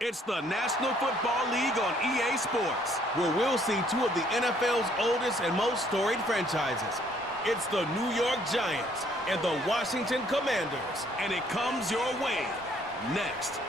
It's the National Football League on EA Sports, where we'll see two of the NFL's oldest and most storied franchises. It's the New York Giants and the Washington Commanders, and it comes your way next.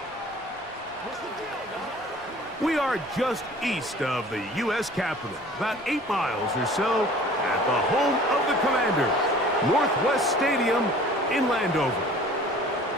We are just east of the U.S. Capitol, about 8 miles or so, at the home of the Commanders, Northwest Stadium in Landover.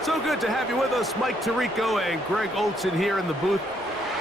So good to have you with us, Mike Tirico and Greg Olson here in the booth.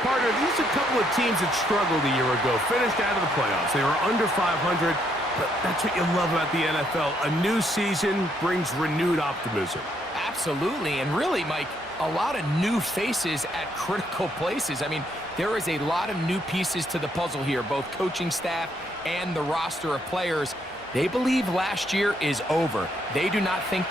Carter, these are a couple of teams that struggled a year ago, finished out of the playoffs. They were under 500, but that's what you love about the NFL. A new season brings renewed optimism. Absolutely, and really, Mike, a lot of new faces at critical places. I mean, there is a lot of new pieces to the puzzle here, both coaching staff and the roster of players. They believe last year is over. They do not think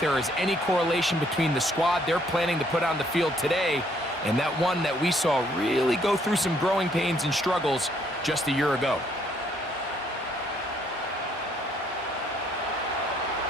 there is any correlation between the squad they're planning to put on the field today and that one that we saw really go through some growing pains and struggles just a year ago.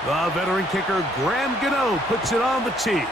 The veteran kicker, Graham Gano, puts it on the tee.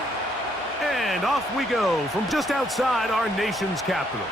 And off we go from just outside our nation's capital.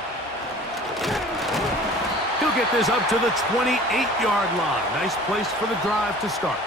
He'll get this up to the 28-yard line. Nice place for the drive to start.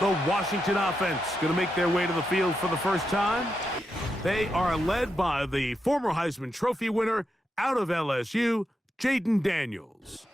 The Washington offense going to make their way to the field for the first time. They are led by the former Heisman Trophy winner out of LSU, Jaden Daniels.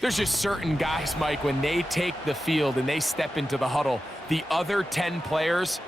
There's just certain guys, Mike, when they take the field and they step into the huddle, the other 10 players,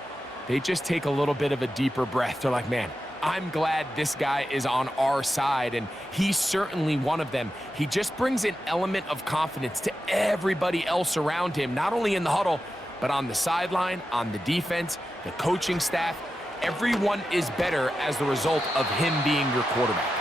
they just take a little bit of a deeper breath. They're like, man, I'm glad this guy is on our side, and he's certainly one of them. He just brings an element of confidence to everybody else around him, not only in the huddle, but on the sideline, on the defense, the coaching staff. Everyone is better as the result of him being your quarterback.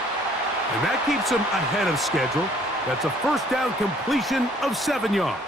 And that keeps him ahead of schedule. That's a first down completion of 7 yards.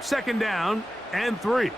Second down and 3.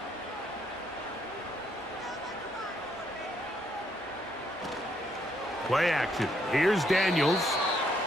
Play action. Here's Daniels.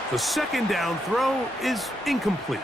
The second down throw is incomplete.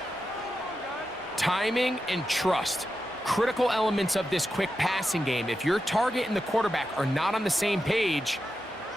Timing and trust, critical elements of this quick passing game. If your target and the quarterback are not on the same page,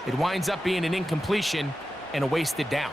it winds up being an incompletion and a wasted down.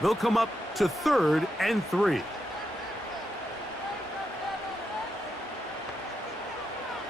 They'll come up to 3rd and 3.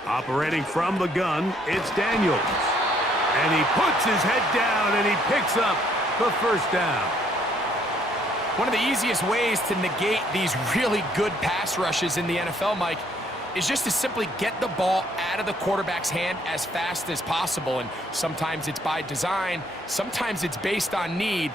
Operating from the gun, it's Daniels. And he puts his head down and he picks up the first down. One of the easiest ways to negate these really good pass rushes in the NFL, Mike, is just to simply get the ball out of the quarterback's hand as fast as possible. And sometimes it's by design, sometimes it's based on need.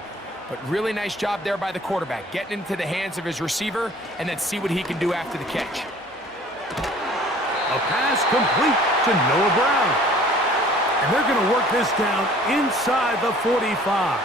But really nice job there by the quarterback, getting into the hands of his receiver and then see what he can do after the catch. A pass complete to Noah Brown. And they're going to work this down inside the 45.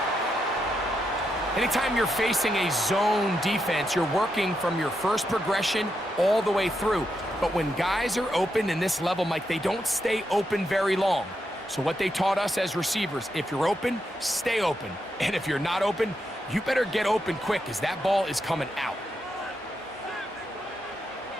Anytime you're facing a zone defense, you're working from your first progression all the way through. But when guys are open in this level, Mike, they don't stay open very long. So what they taught us as receivers, if you're open, stay open. And if you're not open, you better get open quick because that ball is coming out.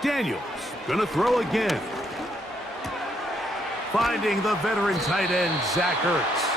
Daniels going to throw again. Finding the veteran tight end, Zach Ertz.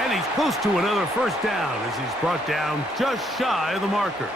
And he's close to another first down as he's brought down just shy of the marker.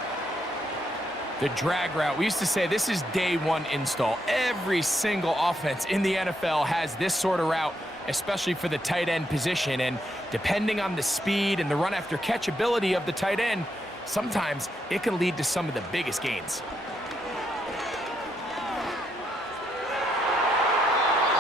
The drag route. We used to say this is day one install. Every single offense in the NFL has this sort of route, especially for the tight end position. And depending on the speed and the run after catch ability of the tight end, sometimes it can lead to some of the biggest gains.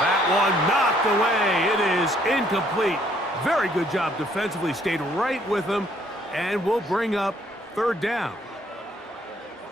That one knocked away. It is incomplete. Very good job defensively. Stayed right with him and will bring up 3rd down.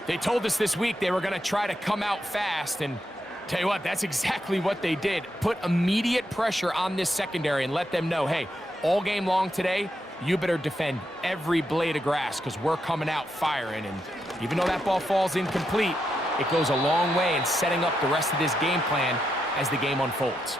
They told us this week they were going to try to come out fast, and tell you what, that's exactly what they did. Put immediate pressure on this secondary and let them know, hey, all game long today, you better defend every blade of grass because we're coming out firing. And even though that ball falls incomplete, it goes a long way in setting up the rest of this game plan as the game unfolds.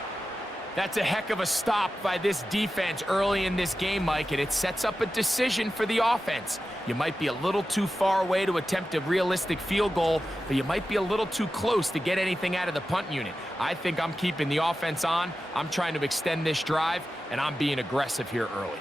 That's a heck of a stop by this defense early in this game, Mike, and it sets up a decision for the offense. You might be a little too far away to attempt a realistic field goal, but you might be a little too close to get anything out of the punt unit. I think I'm keeping the offense on. I'm trying to extend this drive, and I'm being aggressive here early.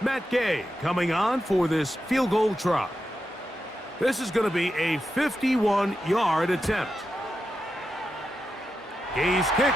Matt Gay coming on for this field goal try. This is going to be a 51-yard attempt. Gay's kick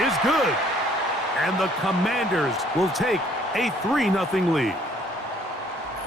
is good. And the Commanders will take a 3-0 lead.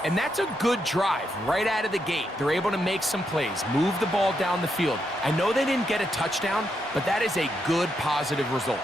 And that's a good drive right out of the gate. They're able to make some plays, move the ball down the field. I know they didn't get a touchdown, but that is a good, positive result.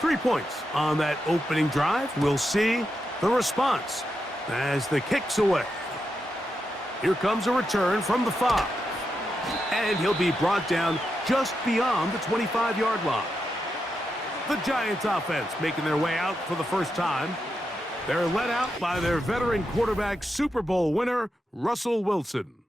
3 points on that opening drive. We'll see the response as the kick's away. Here comes a return from the 5. And he'll be brought down just beyond the 25-yard line. The Giants offense making their way out for the first time. They're led out by their veteran quarterback, Super Bowl winner, Russell Wilson.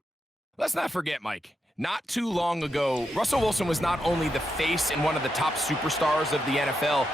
Let's not forget, Mike, not too long ago, Russell Wilson was not only the face and one of the top superstars of the NFL,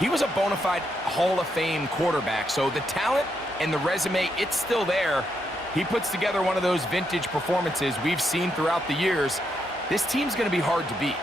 he was a bona fide Hall of Fame quarterback. So the talent and the resume, it's still there. He puts together one of those vintage performances we've seen throughout the years. This team's going to be hard to beat.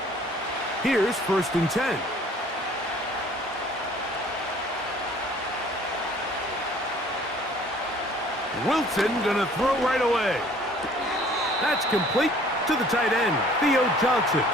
Here's 1st and 10. Wilson going to throw right away. That's complete to the tight end, Theo Johnson.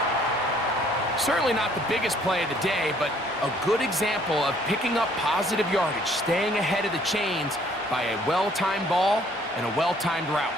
Certainly not the biggest play of the day, but a good example of picking up positive yardage, staying ahead of the chains by a well-timed ball and a well-timed route.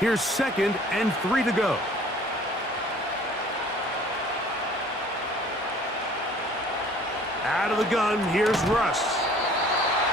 Here's 2nd and 3 to go. Out of the gun, here's Russ.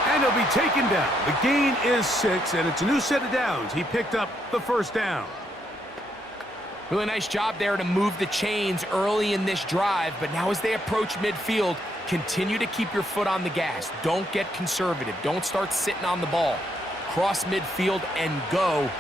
And he'll be taken down. The gain is 6, and it's a new set of downs. He picked up the 1st down. Really nice job there to move the chains early in this drive, but now as they approach midfield, continue to keep your foot on the gas. Don't get conservative. Don't start sitting on the ball. Cross midfield and go.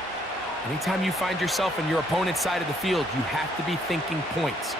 Anytime you find yourself on your opponent's side of the field, you have to be thinking points.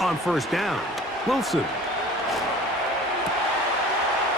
On 1st down, Wilson.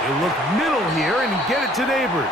He'll look middle here and get it to Neighbors.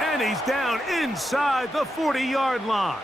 And he's down inside the 40-yard line.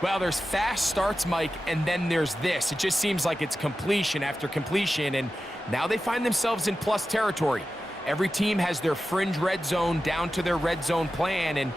Well, there's fast starts, Mike, and then there's this. It just seems like it's completion after completion, and now they find themselves in plus territory. Every team has their fringe red zone down to their red zone plan, and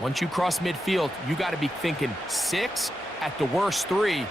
once you cross midfield, you got to be thinking 6, at the worst 3,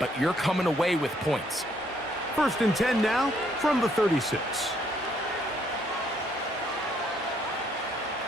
but you're coming away with points. 1st and 10 now from the 36.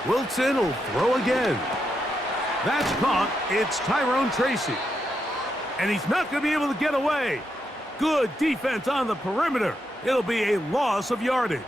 Wilson will throw again. That's caught. It's Tyrone Tracy. And he's not going to be able to get away. Good defense on the perimeter. It'll be a loss of yardage.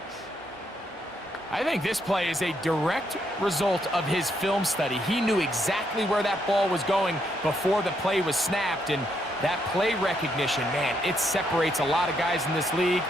I think this play is a direct result of his film study. He knew exactly where that ball was going before the play was snapped, and that play recognition, man, it separates a lot of guys in this league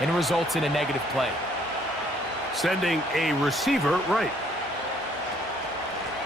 and results in a negative play. Sending a receiver right.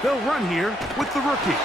They'll run here with the rookie.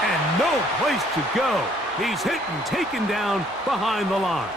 And no place to go. He's hit and taken down behind the line.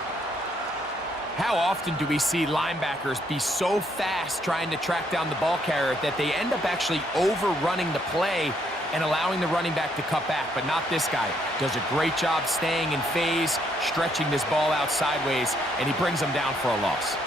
How often do we see linebackers be so fast trying to track down the ball carrier that they end up actually overrunning the play and allowing the running back to cut back? But not this guy. Does a great job staying in phase, stretching this ball out sideways, and he brings them down for a loss.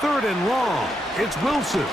3rd and long. It's Wilson.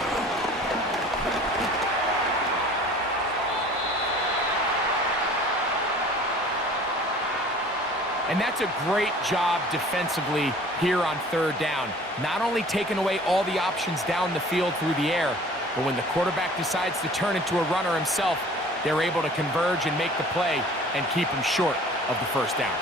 And that's a great job defensively here on 3rd down. Not only taking away all the options down the field through the air, but when the quarterback decides to turn into a runner himself, they're able to converge and make the play and keep him short of the 1st down.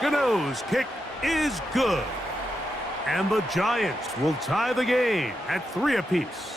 Gano's kick is good. And the Giants will tie the game at 3 apiece.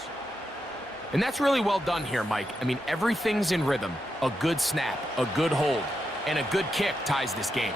And that's really well done here, Mike. I mean, everything's in rhythm. A good snap, a good hold. and a good kick ties this game.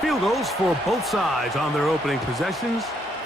Field goals for both sides on their opening possessions.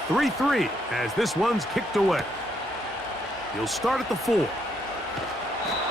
3-3 as this one's kicked away. He'll start at the 4.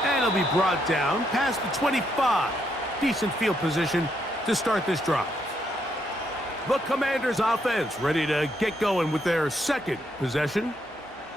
And he'll be brought down past the 25. Decent field position to start this drive. The Commanders' offense ready to get going with their second possession.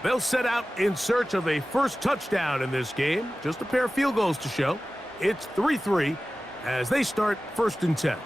They'll set out in search of a first touchdown in this game. Just a pair of field goals to show. It's 3-3 as they start 1st and 10.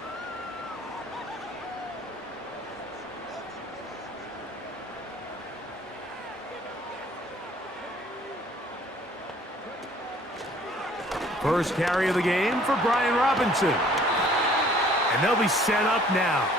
First carry of the game for Brian Robinson. And they'll be set up now.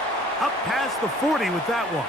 Up past the 40 with that one.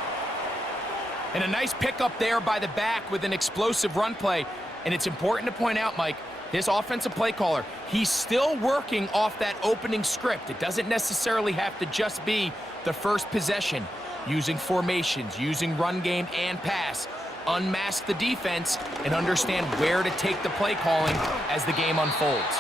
And a nice pickup there by the back with an explosive run play. And it's important to point out, Mike, this offensive play caller, he's still working off that opening script. It doesn't necessarily have to just be the first possession. Using formations, using run game and pass. Unmask the defense and understand where to take the play calling as the game unfolds.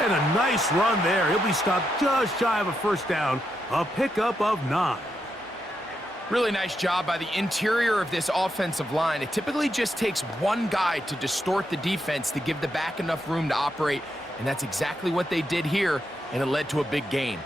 And a nice run there. He'll be stopped just shy of a first down. A pickup of 9. Really nice job by the interior of this offensive line. It typically just takes one guy to distort the defense to give the back enough room to operate, and that's exactly what they did here, and it led to a big gain.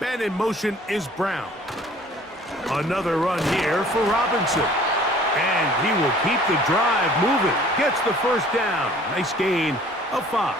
And in motion is Brown. Another run here for Robinson. And he will keep the drive moving. Gets the first down. Nice gain of 5.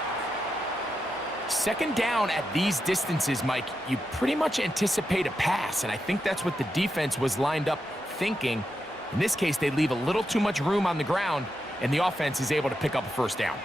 Second down at these distances, Mike, you pretty much anticipate a pass, and I think that's what the defense was lined up thinking. In this case, they leave a little too much room on the ground, and the offense is able to pick up a first down.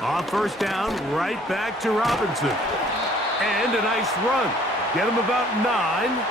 On first down, right back to Robinson. And a nice run. Get him about 9.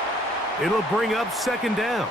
It'll bring up second down.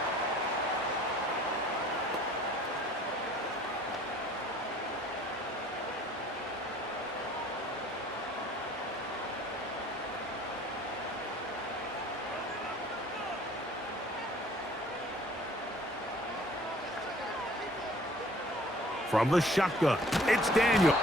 From the shotgun, it's Daniel.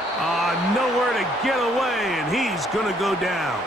Nowhere to get away, and he's going to go down.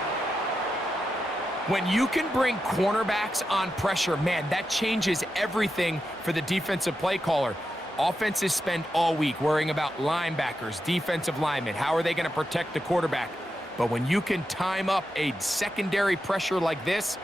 When you can bring cornerbacks on pressure, man, that changes everything for the defensive play caller. Offenses spend all week worrying about linebackers, defensive linemen. How are they going to protect the quarterback? But when you can time up a secondary pressure like this,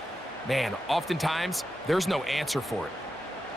man, oftentimes there's no answer for it.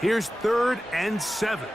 Here's 3rd and 7.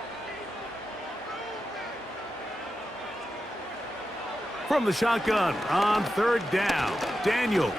From the shotgun on 3rd down, Daniels.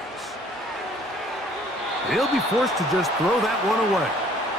He'll be forced to just throw that one away.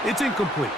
It's incomplete.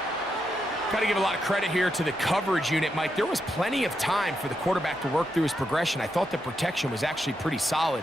Got to give a lot of credit here to the coverage unit, Mike. There was plenty of time for the quarterback to work through his progression. I thought the protection was actually pretty solid.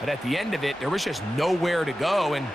But at the end of it, there was just nowhere to go, and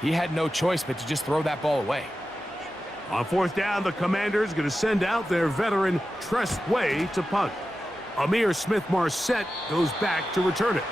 he had no choice but to just throw that ball away. On 4th down, the Commanders going to send out their veteran Tress Way to punt. Amir Smith-Marset goes back to return it.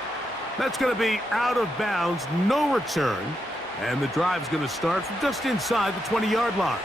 That's going to be out of bounds, no return. And the drive's going to start from just inside the 20-yard line.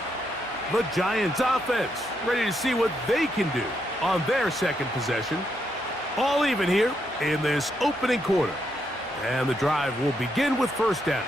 The Giants offense ready to see what they can do on their second possession. All even here in this opening quarter. And the drive will begin with first down.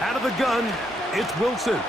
Out of the gun, it's Wilson.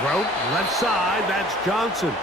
Throw left side, that's Johnson.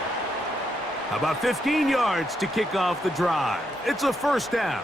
About 15 yards to kick off the drive. It's a first down.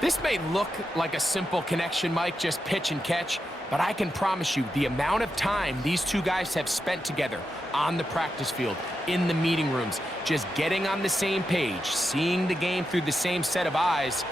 This may look like a simple connection, Mike, just pitch and catch, but I can promise you the amount of time these two guys have spent together on the practice field, in the meeting rooms, just getting on the same page, seeing the game through the same set of eyes,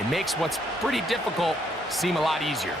it makes what's pretty difficult seem a lot easier.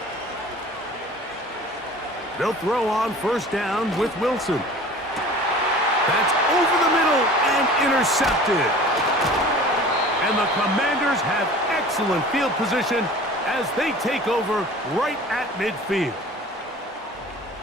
They'll throw on first down with Wilson. That's over the middle and intercepted. And the Commanders have excellent field position as they take over right at midfield.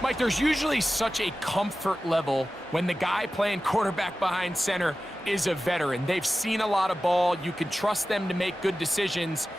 Mike, there's usually such a comfort level when the guy playing quarterback behind center is a veteran. They've seen a lot of ball. You can trust them to make good decisions.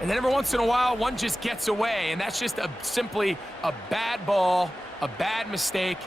And then every once in a while, one just gets away, and that's just simply a bad ball, a bad mistake.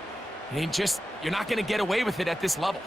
And you're not going to get away with it at this level.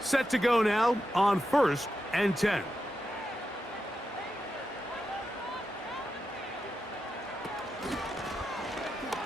Set to go now on 1st and 10.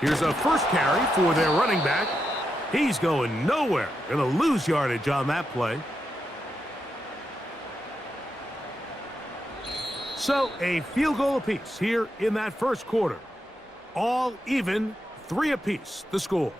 Here's a first carry for their running back. He's going nowhere. Going to lose yardage on that play. So a field goal apiece here in that first quarter. All even, 3 apiece, the score.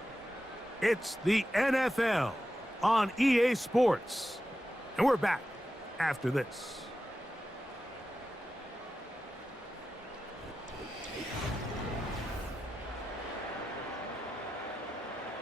It's the NFL on EA Sports. And we're back after this.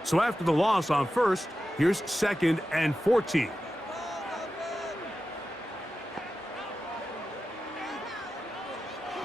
So after the loss on 1st, here's 2nd and 14.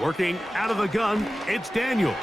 Working out of the gun, it's Daniels.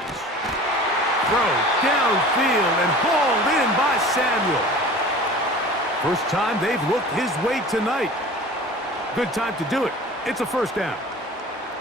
Throw downfield and hauled in by Samuel. First time they've looked his way tonight. Good time to do it. It's a first down.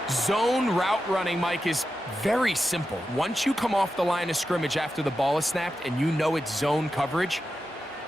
Zone route running, Mike, is very simple. Once you come off the line of scrimmage after the ball is snapped and you know it's zone coverage,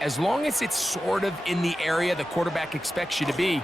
as long as it's sort of in the area the quarterback expects you to be,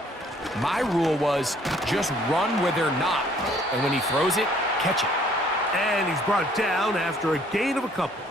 my rule was just run where they're not. And when he throws it, catch it. And he's brought down after a gain of a couple.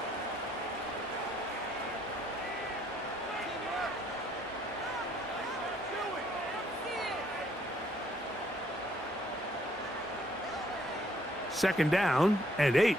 Second down and 8.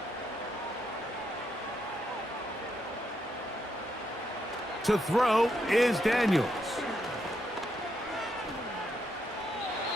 To throw is Daniels.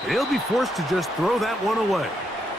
He'll be forced to just throw that one away.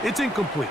It's incomplete.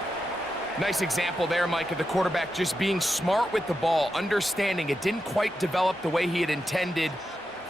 Nice example there, Mike, of the quarterback just being smart with the ball, understanding it didn't quite develop the way he had intended.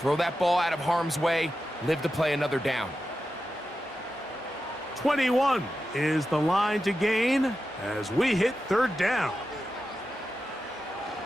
Throw that ball out of harm's way, live to play another down. 21 is the line to gain as we hit 3rd down.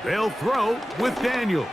They'll throw with Daniels.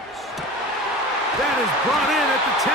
That is brought in at the 10.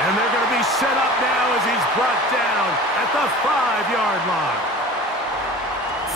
And they're going to be set up now as he's brought down at the 5-yard line.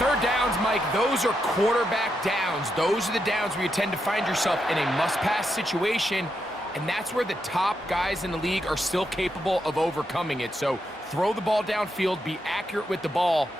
3rd downs, Mike, those are quarterback downs. Those are the downs where you tend to find yourself in a must-pass situation, and that's where the top guys in the league are still capable of overcoming it. So throw the ball downfield, be accurate with the ball.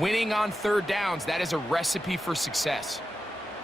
Winning on 3rd downs, that is a recipe for success.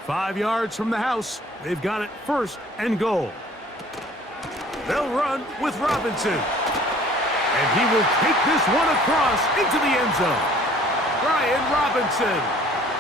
5 yards from the house. They've got it 1st and goal. They'll run with Robinson. And he will take this one across into the end zone. Brian Robinson.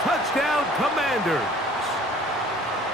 Touchdown, Commanders.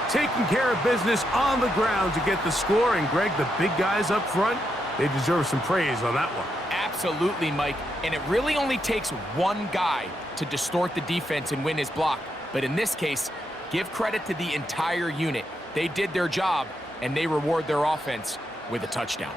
Taking care of business on the ground to get the score. And, Greg, the big guys up front, they deserve some praise on that one. Absolutely, Mike. And it really only takes one guy to distort the defense and win his block. But in this case, give credit to the entire unit. They did their job, and they reward their offense with a touchdown.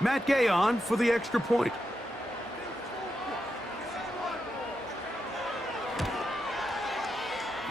Matt Gay on for the extra point.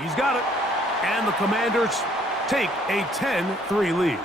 He's got it. And the Commanders take a 10-3 lead.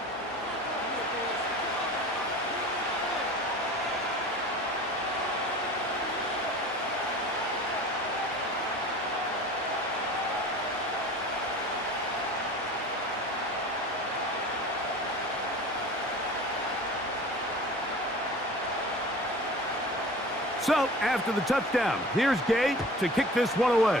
So, after the touchdown, here's Gay to kick this one away.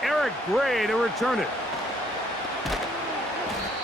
Eric Gray to return it.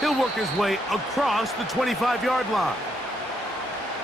He'll work his way across the 25-yard line.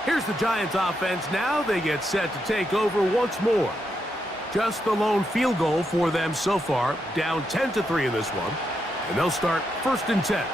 Here's the Giants offense now. They get set to take over once more. Just the lone field goal for them so far, down 10-3 in this one. And they'll start 1st and 10.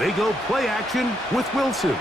They go play action with Wilson.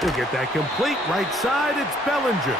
He'll get that complete right side. It's Bellinger.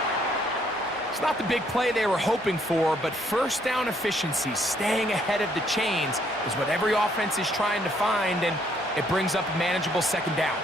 It's not the big play they were hoping for, but first down efficiency, staying ahead of the chains, is what every offense is trying to find, and it brings up a manageable second down.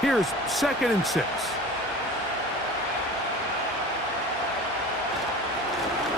Here's 2nd and 6.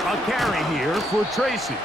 A carry here for Tracy.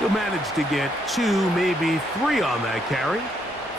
He'll manage to get 2, maybe 3 on that carry.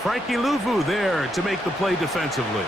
Frankie Luvu there to make the play defensively.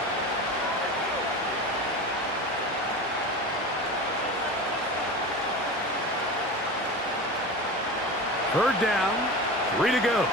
Third down, 3 to go.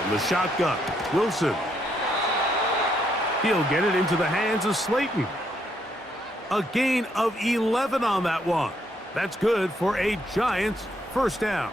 From the shotgun, Wilson. He'll get it into the hands of Slayton. A gain of 11 on that one. That's good for a Giants first down.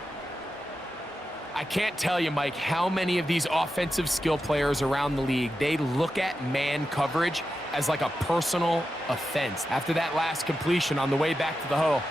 I can't tell you, Mike, how many of these offensive skill players around the league, they look at man coverage as like a personal offense. After that last completion on the way back to the huddle,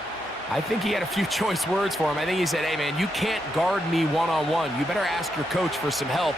I think he had a few choice words for him. I think he said, hey, man, you can't guard me one-on-one. You better ask your coach for some help,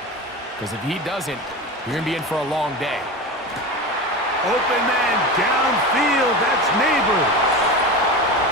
because if he doesn't, you're going to be in for a long day. Open man downfield, that's Neighbors.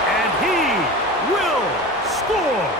And he will score.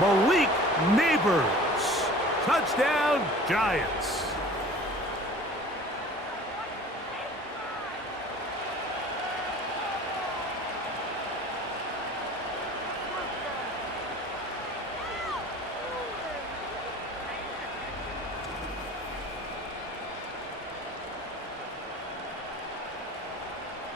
Malik Neighbors. Touchdown, Giants.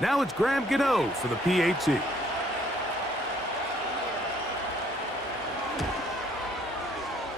Now it's Graham Gano for the PAT.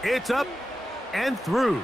It's up and through.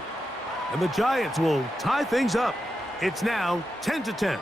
And the Giants will tie things up. It's now 10-10.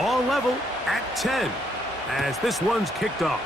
All level at 10 as this one's kicked off.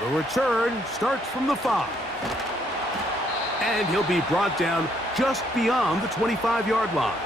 The return starts from the 5. And he'll be brought down just beyond the 25-yard line.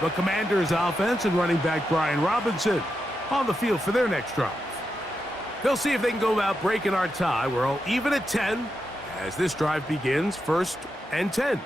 The Commanders' offense and running back Brian Robinson on the field for their next drive. They'll see if they can go about breaking our tie. We're all even at 10 as this drive begins, 1st and 10.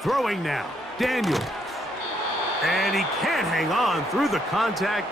Throwing now, Daniels. And he can't hang on through the contact.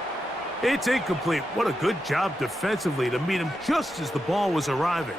It's incomplete. What a good job defensively to meet him just as the ball was arriving.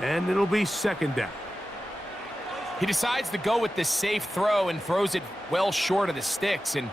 And it'll be 2nd down. He decides to go with this safe throw and throws it well short of the sticks. And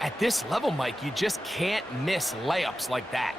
at this level, Mike, you just can't miss layups like that.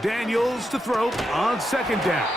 Daniels to throw on 2nd down.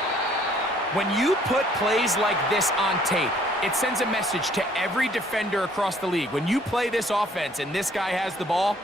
When you put plays like this on tape, it sends a message to every defender across the league. When you play this offense and this guy has the ball,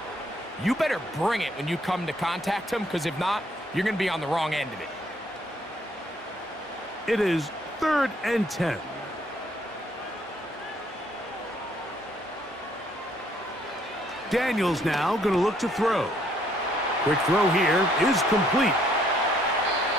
you better bring it when you come to contact him, because if not, you're going to be on the wrong end of it. It is 3rd and 10. Daniels now going to look to throw. Quick throw here is complete.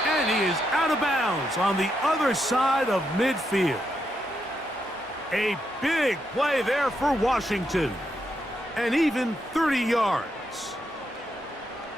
And he is out of bounds on the other side of midfield. A big play there for Washington. And even 30 yards.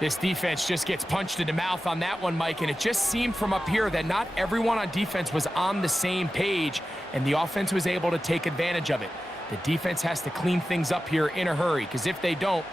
This defense just gets punched in the mouth on that one, Mike, and it just seemed from up here that not everyone on defense was on the same page, and the offense was able to take advantage of it. The defense has to clean things up here in a hurry, because if they don't,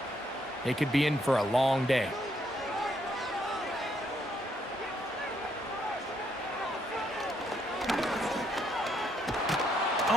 they could be in for a long day.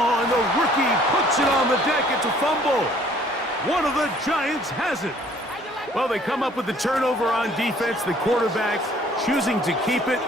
Oh, and the rookie puts it on the deck. It's a fumble. One of the Giants has it. Well, they come up with the turnover on defense. The quarterback choosing to keep it,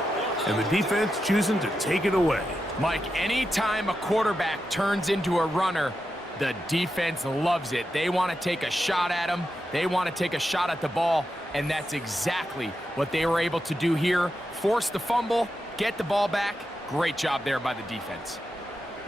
and the defense choosing to take it away. Mike, anytime a quarterback turns into a runner, the defense loves it. They want to take a shot at him. They want to take a shot at the ball, and that's exactly what they were able to do here. Force the fumble, get the ball back. Great job there by the defense.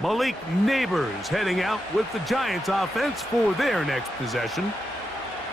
Malik Neighbors heading out with the Giants offense for their next possession.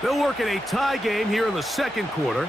They'll work in a tie game here in the second quarter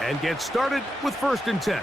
and get started with 1st and 10.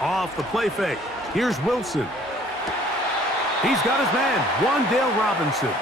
Off the play fake. Here's Wilson. He's got his man, Wan'Dale Robinson.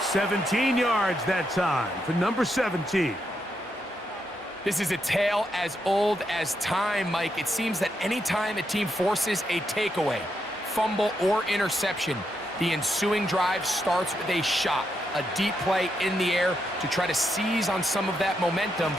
17 yards that time for number 17. This is a tale as old as time, Mike. It seems that anytime a team forces a takeaway, fumble, or interception, the ensuing drive starts with a shot, a deep play in the air to try to seize on some of that momentum.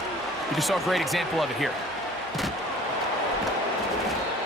You just saw a great example of it here.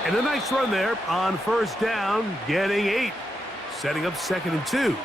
And a nice run there on 1st down, getting 8, setting up 2nd and 2.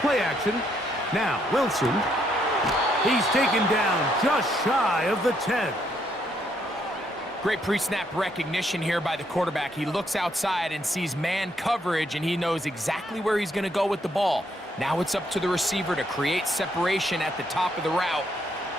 Play action. Now, Wilson. He's taken down just shy of the 10. Great pre-snap recognition here by the quarterback. He looks outside and sees man coverage, and he knows exactly where he's going to go with the ball. Now it's up to the receiver to create separation at the top of the route.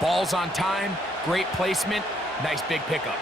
Ball's on time, great placement, nice big pickup.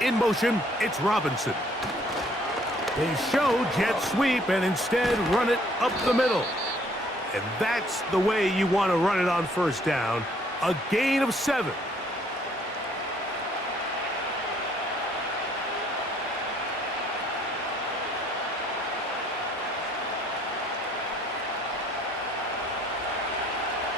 In motion, it's Robinson. They show jet sweep and instead run it up the middle. And that's the way you want to run it on 1st down. A gain of 7.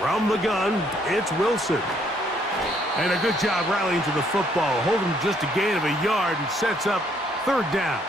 From the gun, it's Wilson. And a good job rallying to the football, holding just a gain of a yard and sets up 3rd down.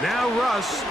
Now Russ.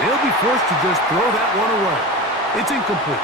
He'll be forced to just throw that one away. It's incomplete.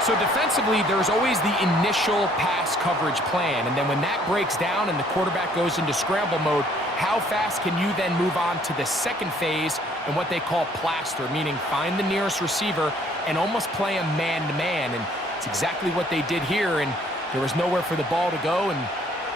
So defensively, there's always the initial pass coverage plan, and then when that breaks down and the quarterback goes into scramble mode, how fast can you then move on to the second phase and what they call plaster, meaning find the nearest receiver and almost play him man-to-man, and it's exactly what they did here, and there was nowhere for the ball to go, and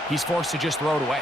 he's forced to just throw it away.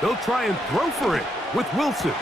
They'll try and throw for it with Wilson.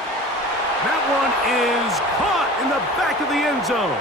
That one is caught in the back of the end zone.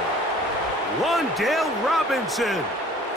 Wan'Dale Robinson.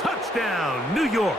Touchdown, New York.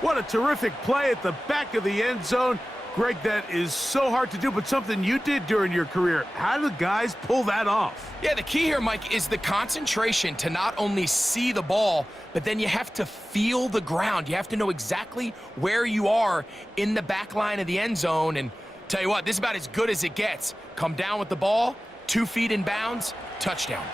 What a terrific play at the back of the end zone. Greg, that is so hard to do, but something you did during your career. How do guys pull that off? Yeah, the key here, Mike, is the concentration to not only see the ball, but then you have to feel the ground. You have to know exactly where you are in the back line of the end zone. And tell you what, this is about as good as it gets. Come down with the ball, 2 feet in bounds, touchdown.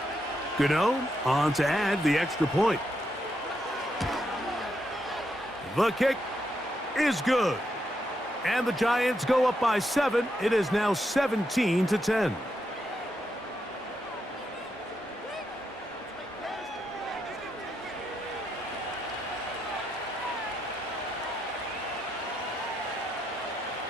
Gano on to add the extra point. The kick is good. And the Giants go up by 7. It is now 17-10.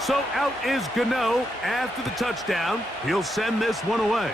So out is Gano after the touchdown. He'll send this one away.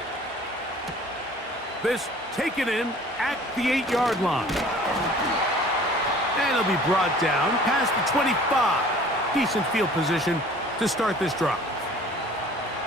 This taken in at the 8-yard line. And it'll be brought down past the 25. Decent field position to start this drive.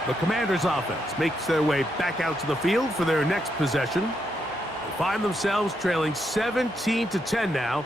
The Commanders' offense makes their way back out to the field for their next possession. They find themselves trailing 17-10 now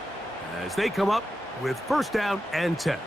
as they come up with first down and 10.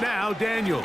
Now Daniels.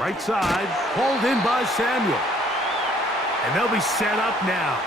Right side, hauled in by Samuel. And they'll be set up now.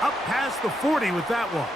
Up past the 40 with that one.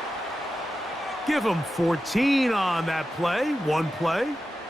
Give them 14 on that play.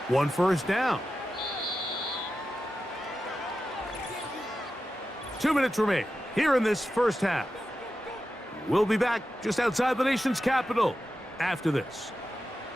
One first down. 2 minutes remain here in this first half. We'll be back just outside the nation's capital after this.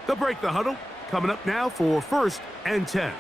They'll break the huddle. Coming up now for first and 10.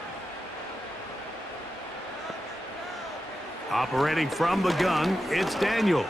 Operating from the gun, it's Daniels.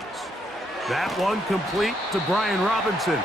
That one complete to Brian Robinson.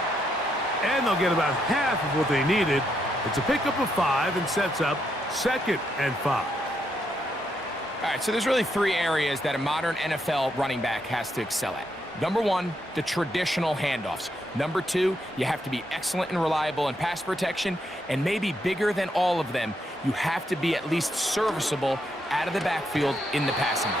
And they'll get about half of what they needed. It's a pickup of 5 and sets up second and 5. All right, so there's really 3 areas that a modern NFL running back has to excel at. Number 1, the traditional handoffs. Number 2, you have to be excellent and reliable in pass protection. And maybe bigger than all of them, you have to be at least serviceable out of the backfield in the passing game.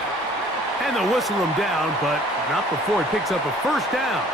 And they'll whistle him down, but not before he picks up a first down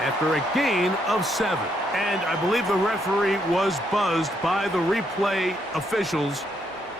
after a gain of 7. And I believe the referee was buzzed by the replay officials,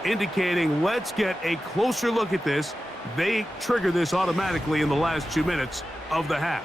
indicating let's get a closer look at this. They trigger this automatically in the last 2 minutes of the half.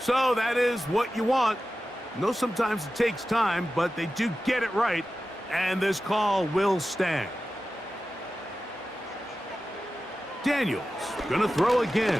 So that is what you want. I know sometimes it takes time, but they do get it right, and this call will stand. Daniels gonna throw again.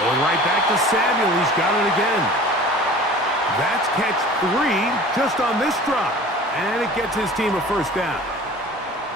Going right back to Samuel. He's got it again. That's catch 3 just on this drive, and it gets his team a first down.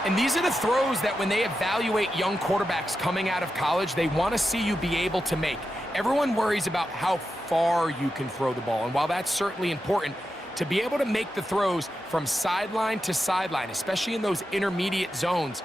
And these are the throws that when they evaluate young quarterbacks coming out of college, they want to see you be able to make. Everyone worries about how far you can throw the ball, and while that's certainly important, to be able to make the throws from sideline to sideline, especially in those intermediate zones,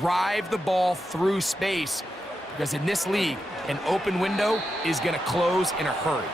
drive the ball through space, because in this league, an open window is going to close in a hurry.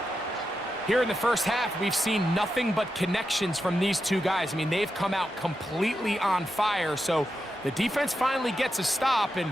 Here in the first half, we've seen nothing but connections from these two guys. I mean, they've come out completely on fire, so the defense finally gets a stop, and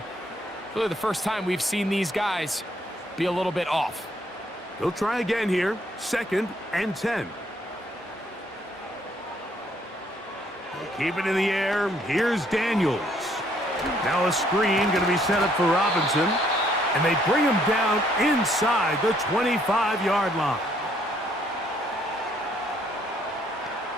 really the first time we've seen these guys be a little bit off. They'll try again here, second and 10. Keep it in the air. Here's Daniels. Now a screen going to be set up for Robinson, and they bring him down inside the 25-yard line.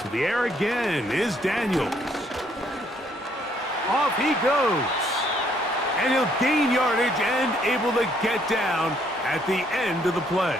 To the air again is Daniels. Off he goes. And he'll gain yardage and able to get down at the end of the play.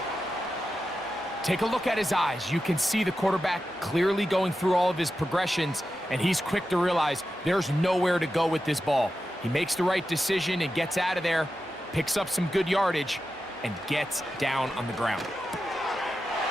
Take a look at his eyes. You can see the quarterback clearly going through all of his progressions, and he's quick to realize there's nowhere to go with this ball. He makes the right decision and gets out of there, picks up some good yardage, and gets down on the ground.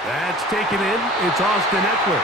That's taken in. It's Austin Eckler.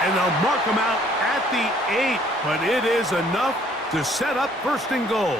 And they'll mark him out at the 8, but it is enough to set up first and goal.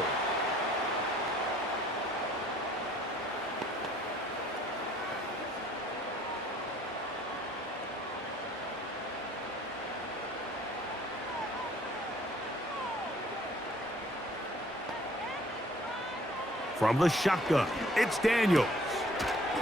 From the shotgun, it's Daniels.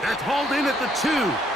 That's hauled in at the 2.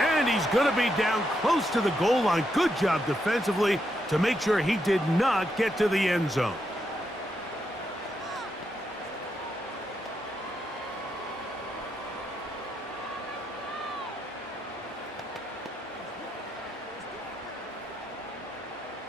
And he's going to be down close to the goal line. Good job defensively to make sure he did not get to the end zone.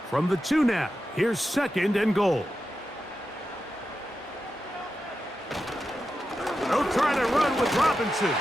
From the 2 now, here's 2nd and goal. They'll try to run with Robinson.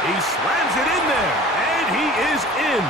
He slams it in there, and he is in.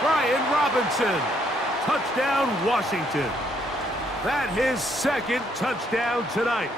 Brian Robinson, touchdown Washington. That his 2nd touchdown tonight.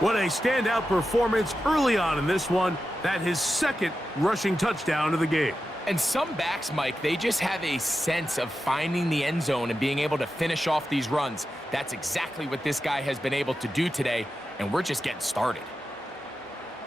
What a standout performance early on in this one. That his 2nd rushing touchdown of the game. And some backs, Mike, they just have a sense of finding the end zone and being able to finish off these runs. That's exactly what this guy has been able to do today, and we're just getting started.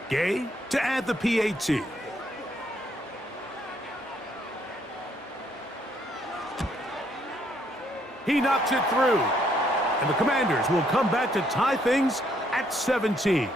Gay to add the PAT. He knocks it through, and the Commanders will come back to tie things at 17.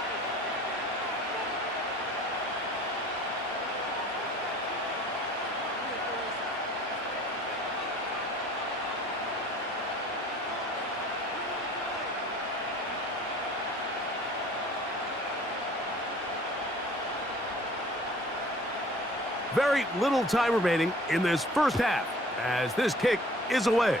Very little time remaining in this first half as this kick is away.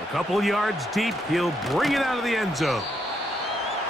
A couple yards deep, he'll bring it out of the end zone.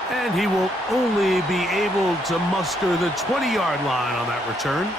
And he will only be able to muster the 20-yard line on that return.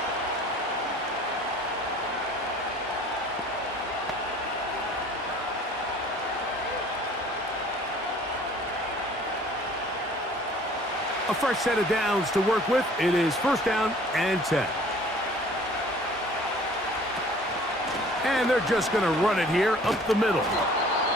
A fresh set of downs to work with. It is 1st down and 10. And they're just going to run it here up the middle.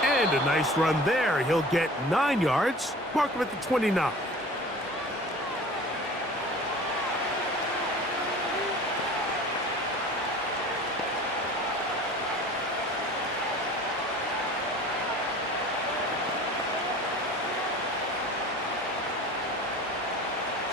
And a nice run there. He'll get 9 yards. Mark him at the 29.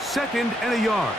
Second and a yard.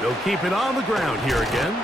He'll keep it on the ground here again.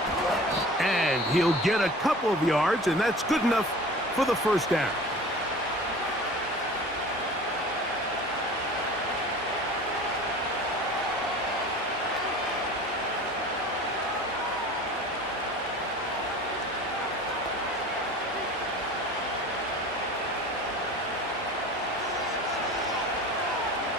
And he'll get a couple of yards, and that's good enough for the 1st down.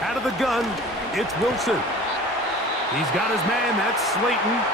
Out of the gun, it's Wilson. He's got his man, that's Slayton.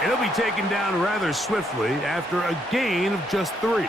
And he'll be taken down rather swiftly after a gain of just 3.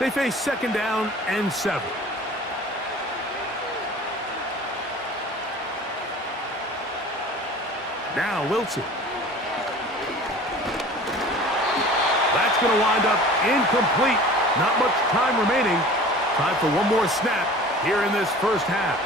They face 2nd down and 7. Now Wilson. That's going to wind up incomplete. Not much time remaining. Time for one more snap here in this first half.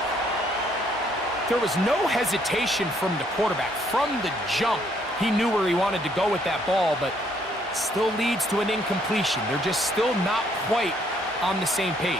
There was no hesitation from the quarterback. From the jump, he knew where he wanted to go with that ball, but still leads to an incompletion. They're just still not quite on the same page.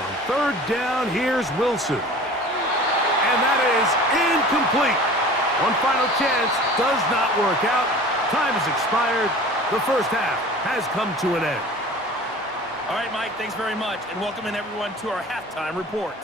On 3rd down, here's Wilson. And that is incomplete. One final chance does not work out. Time has expired. The first half has come to an end. All right, Mike, thanks very much. And welcome in everyone to our halftime report.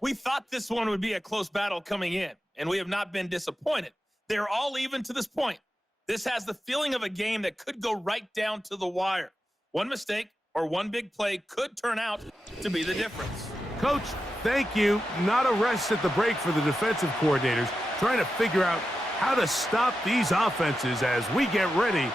We thought this one would be a close battle coming in, and we have not been disappointed. They're all even to this point. This has the feeling of a game that could go right down to the wire. One mistake or one big play could turn out to be the difference. Coach, thank you. Not a rest at the break for the defensive coordinators, trying to figure out how to stop these offenses as we get ready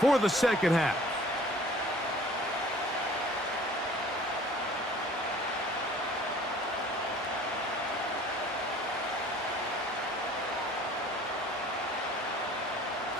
for the second half.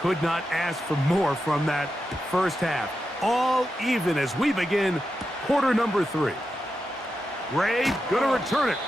Could not ask for more from that first half. All even as we begin quarter number 3. Ray gonna return it.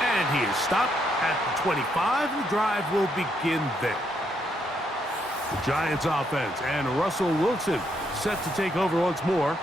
And he is stopped at the 25. The drive will begin there. Giants offense and Russell Wilson set to take over once more.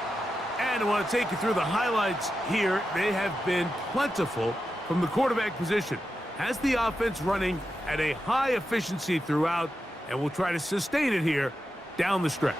And I want to take you through the highlights here. They have been plentiful from the quarterback position. Has the offense running at a high efficiency throughout, and we'll try to sustain it here down the stretch.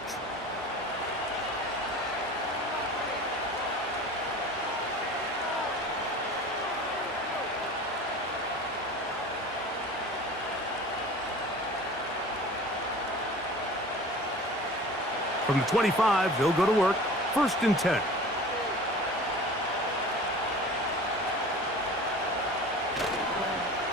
From the 25, they'll go to work. 1st and 10.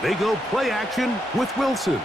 They go play action with Wilson.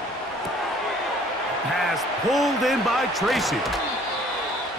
Pass pulled in by Tracy.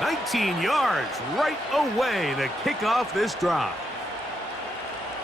19 yards right away to kick off this drive.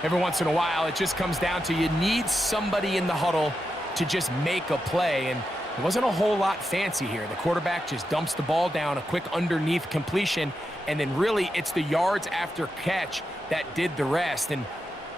Every once in a while, it just comes down to you need somebody in the huddle to just make a play, and it wasn't a whole lot fancy here. The quarterback just dumps the ball down, a quick underneath completion, and then really it's the yards after catch that did the rest, and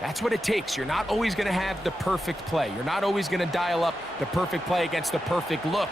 that's what it takes. You're not always going to have the perfect play. You're not always going to dial up the perfect play against the perfect look.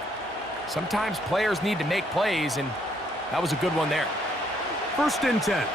Sometimes players need to make plays, and that was a good one there. 1st and 10.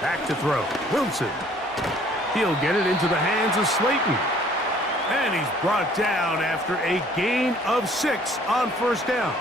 Back to throw. Wilson. He'll get it into the hands of Slayton. And he's brought down after a gain of 6 on 1st down.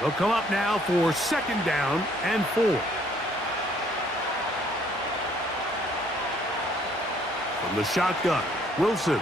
They'll come up now for 2nd down and 4. From the shotgun, Wilson.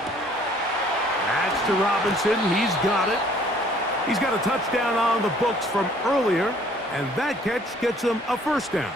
That's to Robinson. He's got it. He's got a touchdown on the books from earlier, and that catch gets him a 1st down.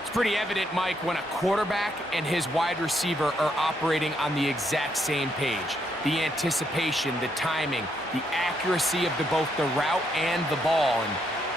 It's pretty evident, Mike, when a quarterback and his wide receiver are operating on the exact same page. The anticipation, the timing, the accuracy of both the route and the ball. And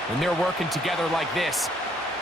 when they're working together like this,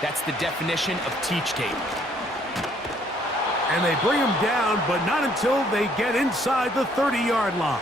that's the definition of teach tape. And they bring him down, but not until they get inside the 30-yard line.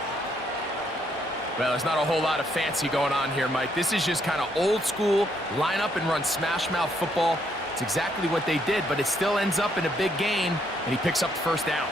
Well, there's not a whole lot of fancy going on here, Mike. This is just kind of old school, line up and run smash mouth football. It's exactly what they did, but it still ends up in a big gain, and he picks up the 1st down.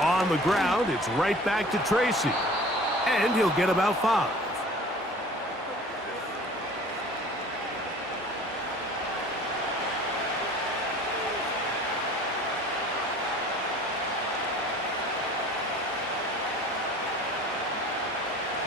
On the ground, it's right back to Tracy. And he'll get about 5.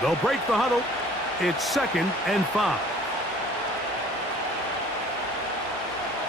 They'll break the huddle. It's 2nd and 5.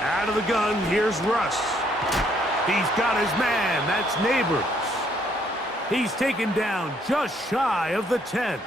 Out of the gun, here's Russ. He's got his man. That's Neighbors. He's taken down just shy of the 10.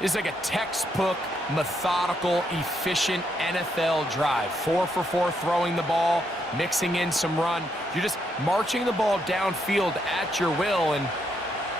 It's like a textbook, methodical, efficient NFL drive. 4 for 4 throwing the ball, mixing in some run. You're just marching the ball downfield at your will, and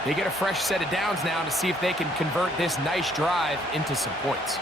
they get a fresh set of downs now to see if they can convert this nice drive into some points.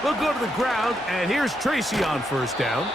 They'll go to the ground, and here's Tracy on 1st down.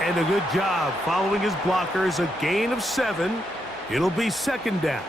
And a good job following his blockers, a gain of 7. It'll be 2nd down.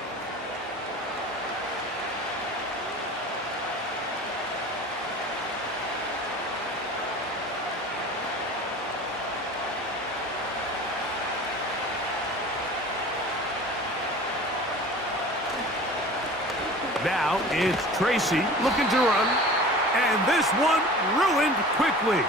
Now it's Tracy looking to run. And this one ruined quickly.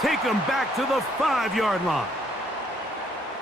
Take him back to the 5-yard line.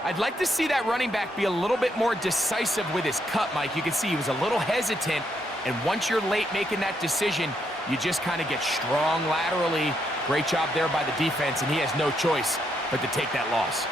I'd like to see that running back be a little bit more decisive with his cut, Mike. You can see he was a little hesitant, and once you're late making that decision, you just kind of get strong laterally. Great job there by the defense, and he has no choice but to take that loss.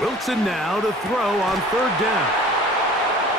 Wilson now to throw on 3rd down.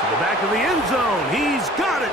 To the back of the end zone. He's got it.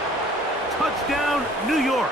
Touchdown, New York.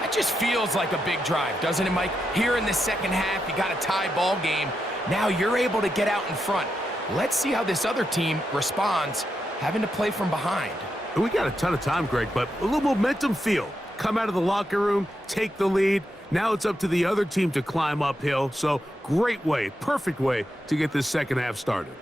That just feels like a big drive, doesn't it, Mike? Here in the second half, you got a tie ball game. Now you're able to get out in front. Let's see how this other team responds, having to play from behind. We got a ton of time, Greg, but a little momentum feel. Come out of the locker room, take the lead. Now it's up to the other team to climb uphill. So great way, perfect way to get this second half started.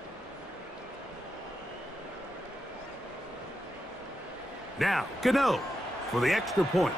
Now, Gano for the extra point.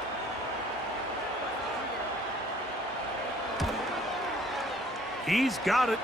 He's got it.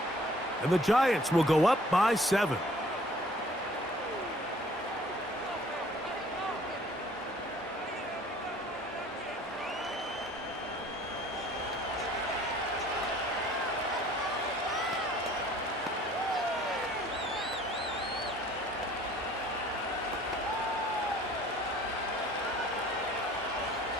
And the Giants will go up by 7.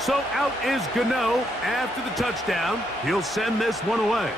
So out is Gano after the touchdown. He'll send this one away.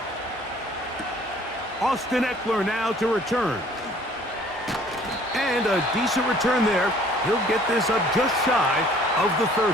Austin Eckler now to return. And a decent return there. He'll get this up just shy of the 30.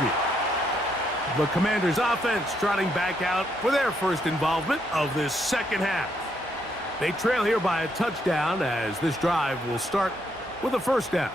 The Commanders' offense trotting back out for their first involvement of this second half. They trail here by a touchdown as this drive will start with a first down.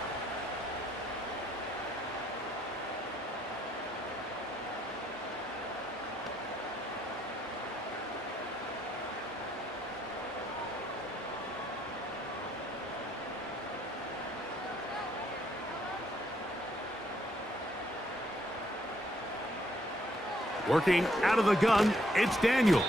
Working out of the gun, it's Daniels.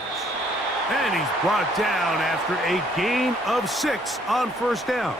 And he's brought down after a gain of 6 on first down.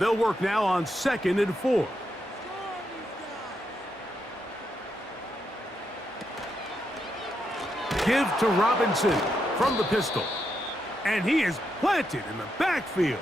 They'll work now on 2nd and 4. Give to Robinson from the pistol. And he is planted in the backfield.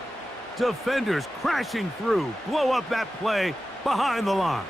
Defenders crashing through, blow up that play behind the line.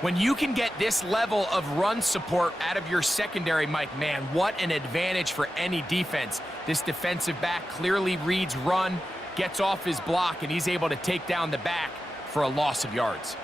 When you can get this level of run support out of your secondary, Mike, man, what an advantage for any defense. This defensive back clearly reads run, gets off his block, and he's able to take down the back for a loss of yards.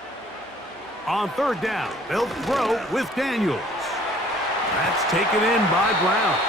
On 3rd down, they'll throw with Daniels. That's taken in by Brown.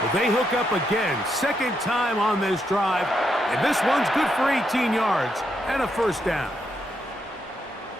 Well, they hook up again, second time on this drive, and this one's good for 18 yards and a first down.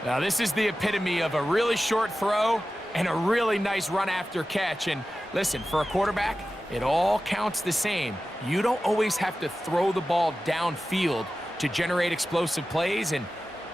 Now, this is the epitome of a really short throw and a really nice run after catch. And listen, for a quarterback, it all counts the same. You don't always have to throw the ball downfield to generate explosive plays, and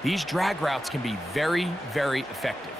these drag routes can be very, very effective.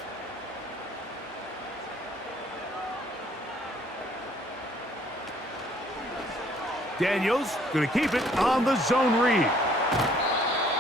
Daniels going to keep it on the zone read.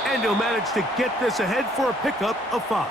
And he'll manage to get this ahead for a pickup of 5.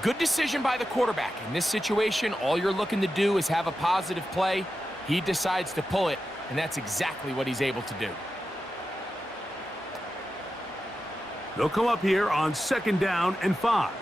Good decision by the quarterback. In this situation, all you're looking to do is have a positive play. He decides to pull it, and that's exactly what he's able to do. They'll come up here on 2nd down and 5.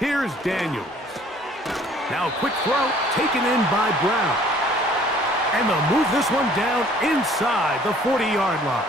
Here's Daniels. Now a quick throw taken in by Brown. And they'll move this one down inside the 40-yard line.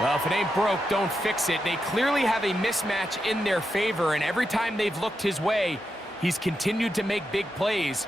Well, if it ain't broke, don't fix it. They clearly have a mismatch in their favor, and every time they've looked his way, he's continued to make big plays.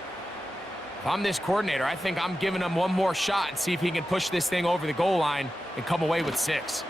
If I'm this coordinator, I think I'm giving him one more shot and see if he can push this thing over the goal line and come away with 6.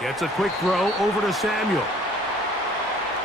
Gets a quick throw over to Samuel.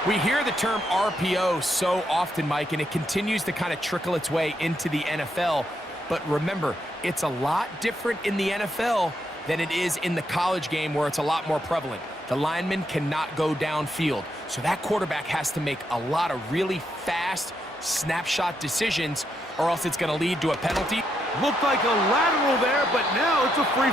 We hear the term RPO so often, Mike, and it continues to kind of trickle its way into the NFL. But remember, it's a lot different in the NFL than it is in the college game where it's a lot more prevalent. The lineman cannot go downfield, so that quarterback has to make a lot of really fast snapshot decisions or else it's going to lead to a penalty. Looked like a lateral there, but now it's a free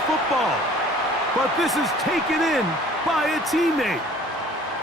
football. But this is taken in by a teammate.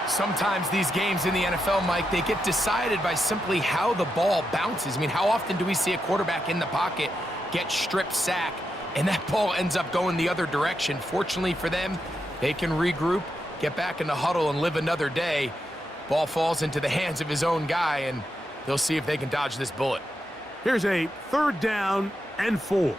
Sometimes these games in the NFL, Mike, they get decided by simply how the ball bounces. I mean, how often do we see a quarterback in the pocket get strip sack, and that ball ends up going the other direction? Fortunately for them, they can regroup, get back in the huddle, and live another day. Ball falls into the hands of his own guy, and they'll see if they can dodge this bullet. Here's a 3rd down and 4.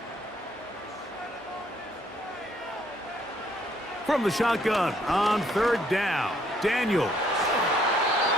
From the shotgun on 3rd down, Daniels.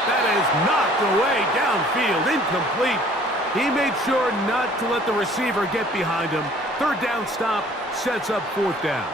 That is knocked away downfield, incomplete. He made sure not to let the receiver get behind him. 3rd down stop sets up 4th down.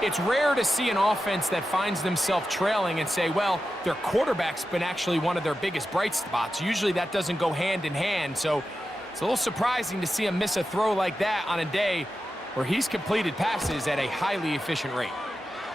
It's rare to see an offense that finds themselves trailing and say, well, their quarterback's been actually one of their biggest bright spots. Usually that doesn't go hand in hand, so it's a little surprising to see him miss a throw like that on a day where he's completed passes at a highly efficient rate.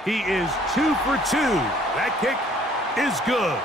He is 2 for 2. That kick is good.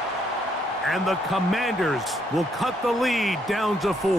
And the Commanders will cut the lead down to 4.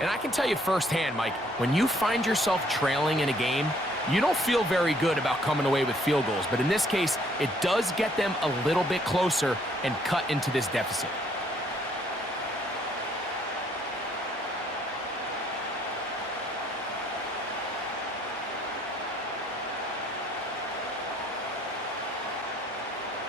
And I can tell you firsthand, Mike, when you find yourself trailing in a game, you don't feel very good about coming away with field goals. But in this case, it does get them a little bit closer and cut into this deficit.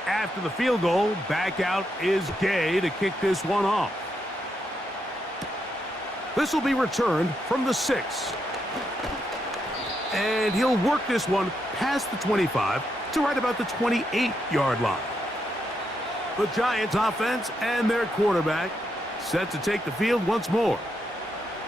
After the field goal, back out is Gay to kick this one off. This will be returned from the 6. And he'll work this one past the 25 to right about the 28-yard line. The Giants offense and their quarterback set to take the field once more.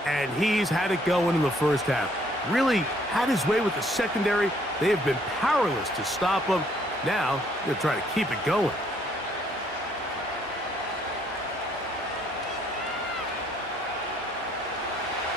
And he's had it going in the first half. Really had his way with the secondary. They have been powerless to stop him. Now, they'll try to keep it going.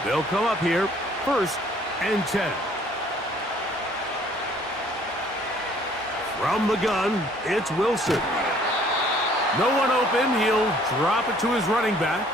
They'll come up here, 1st and 10. From the gun, it's Wilson. No one open. He'll drop it to his running back.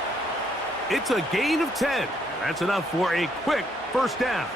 It's a gain of 10. That's enough for a quick 1st down.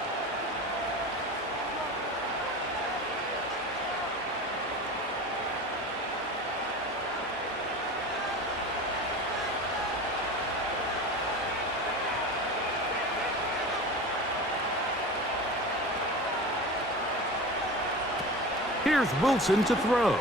Here's Wilson to throw.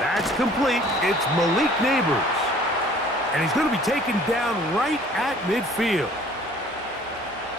That's complete. It's Malik Neighbors. And he's going to be taken down right at midfield.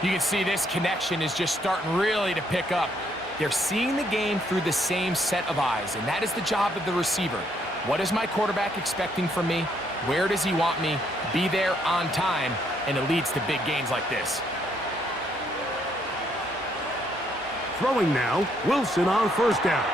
You can see this connection is just starting really to pick up. They're seeing the game through the same set of eyes, and that is the job of the receiver. What is my quarterback expecting from me? Where does he want me? Be there on time, and it leads to big gains like this. Throwing now, Wilson on 1st down.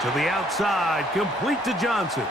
To the outside, complete to Johnson.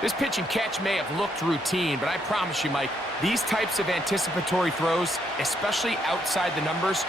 This pitch and catch may have looked routine, but I promise you, Mike, these types of anticipatory throws, especially outside the numbers,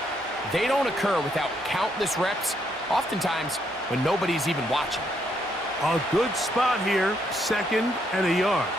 they don't occur without countless reps, oftentimes when nobody's even watching. A good spot here, 2nd and a yard.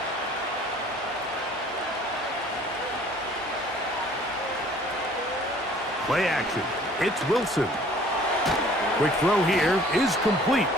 Play action. It's Wilson. Quick throw here is complete.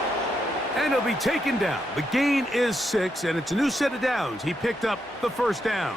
And he'll be taken down. The gain is 6, and it's a new set of downs. He picked up the 1st down.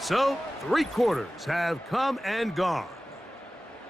So, 3 quarters have come and gone.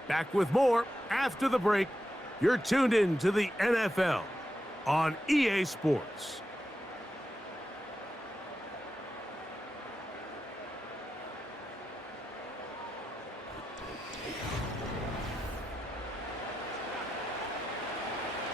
Back with more after the break. You're tuned in to the NFL on EA Sports.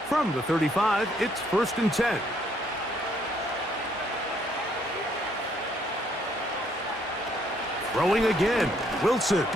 From the 35, it's 1st and 10. Throwing again, Wilson.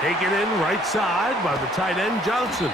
Taken in right side by the tight end, Johnson.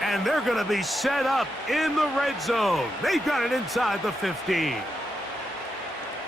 And they're going to be set up in the red zone. They've got it inside the 15.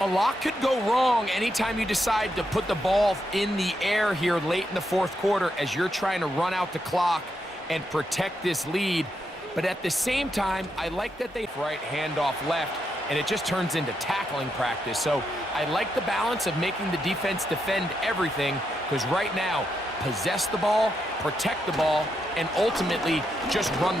A lot could go wrong anytime you decide to put the ball in the air here late in the 4th quarter as you're trying to run out the clock and protect this lead. But at the same time, I like that they right handoff left, and it just turns into tackling practice. So I like the balance of making the defense defend everything, because right now, possess the ball, protect the ball, and ultimately just run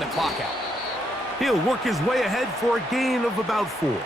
the clock out. He'll work his way ahead for a gain of about 4.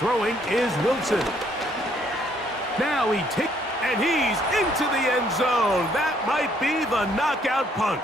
Throwing is Wilson. Now he takes, and he's into the end zone. That might be the knockout punch.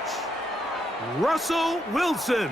Russell Wilson,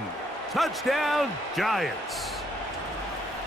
touchdown Giants.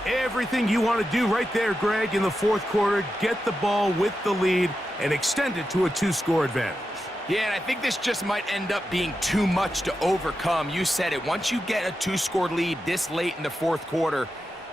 Everything you want to do right there, Greg, in the fourth quarter, get the ball with the lead and extend it to a 2-score advantage. Yeah, and I think this just might end up being too much to overcome. You said it. Once you get a 2-score lead this late in the fourth quarter,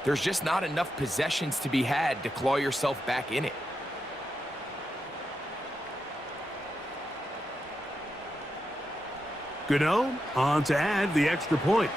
there's just not enough possessions to be had to claw yourself back in it. Gano on to add the extra point.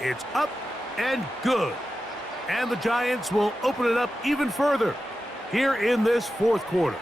It's up and good. And the Giants will open it up even further here in this fourth quarter.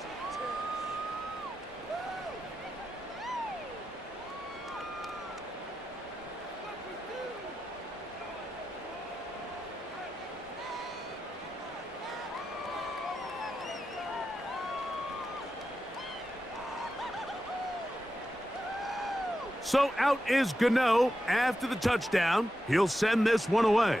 So out is Gano after the touchdown. He'll send this one away.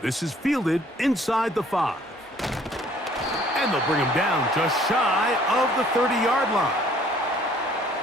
This is fielded inside the 5. And they'll bring him down just shy of the 30-yard line.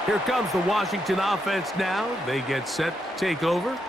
Here comes the Washington offense now. They get set to take over.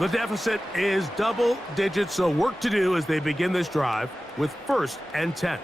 The deficit is double digits, so work to do as they begin this drive with 1st and 10.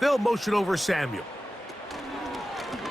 They'll motion over Samuel.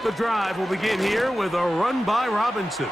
The drive will begin here with a run by Robinson.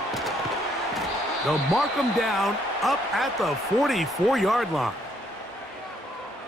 They'll mark him down up at the 44-yard line.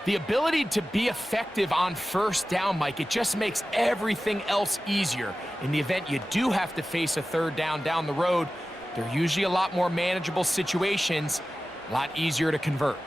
The ability to be effective on 1st down, Mike, it just makes everything else easier. In the event you do have to face a 3rd down the road, they're usually a lot more manageable situations, a lot easier to convert.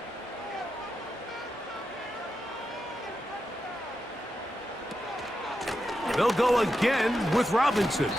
They'll go again with Robinson.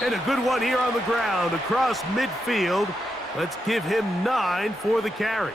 And a good one here on the ground across midfield. Let's give him 9 for the carry.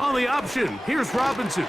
On the option, here's Robinson.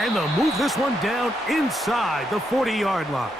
And they'll move this one down inside the 40-yard line.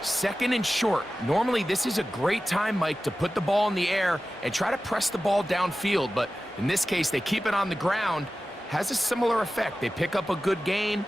2nd and short. Normally, this is a great time, Mike, to put the ball in the air and try to press the ball downfield. But in this case, they keep it on the ground. Has a similar effect. They pick up a good gain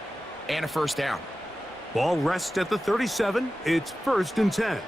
and a 1st down. Ball rests at the 37. It's 1st and 10.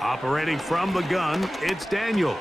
Operating from the gun, it's Daniels.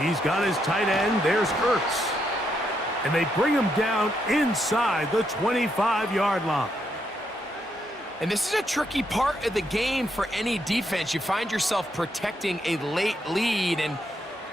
He's got his tight end. There's Ertz. And they bring him down inside the 25-yard line. And this is a tricky part of the game for any defense. You find yourself protecting a late lead, and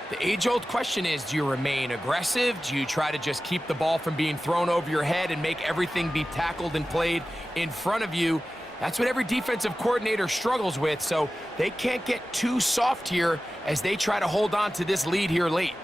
the age-old question is, do you remain aggressive? Do you try to just keep the ball from being thrown over your head and make everything be tackled and played in front of you? That's what every defensive coordinator struggles with, so they can't get too soft here as they try to hold on to this lead here late.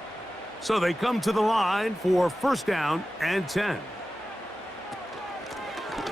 So they come to the line for 1st down and 10.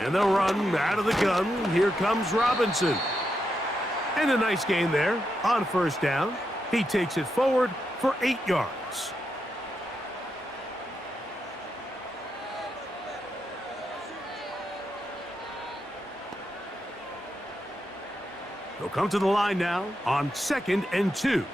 And they'll run out of the gun. Here comes Robinson. And a nice gain there on 1st down. He takes it forward for 8 yards. They'll come to the line now on 2nd and 2.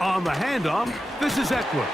On the handoff, this is Eckler.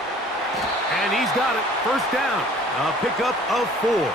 And he's got it. First down. A pickup of 4.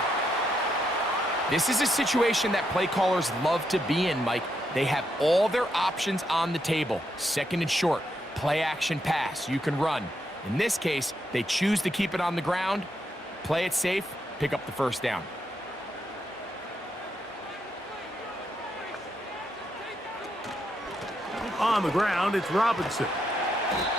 This is a situation that play callers love to be in, Mike. They have all their options on the table. 2nd and short, play action pass. You can run. In this case, they choose to keep it on the ground, play it safe, pick up the first down. On the ground, it's Robinson.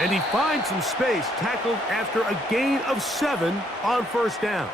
And he finds some space, tackled after a gain of 7 on first down.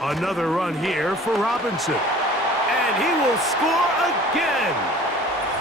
Another run here for Robinson. And he will score again.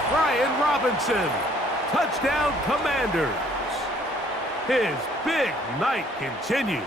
Brian Robinson, touchdown Commanders. His big night continues.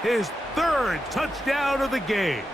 His 3rd touchdown of the game.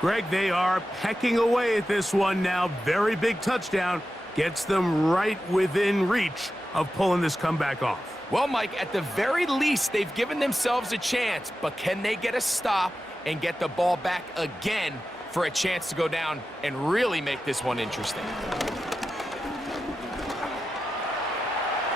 Greg, they are pecking away at this one now. Very big touchdown. Gets them right within reach of pulling this comeback off. Well, Mike, at the very least, they've given themselves a chance, but can they get a stop and get the ball back again for a chance to go down and really make this one interesting?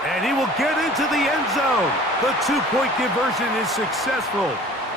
And he will get into the end zone. The 2-point conversion is successful.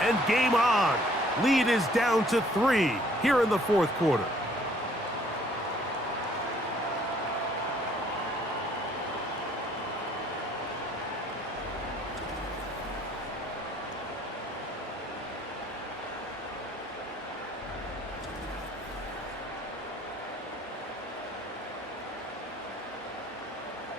And game on. Lead is down to 3 here in the 4th quarter.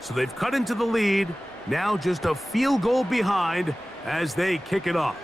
So they've cut into the lead. Now just a field goal behind as they kick it off.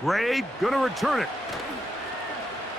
Gray gonna return it.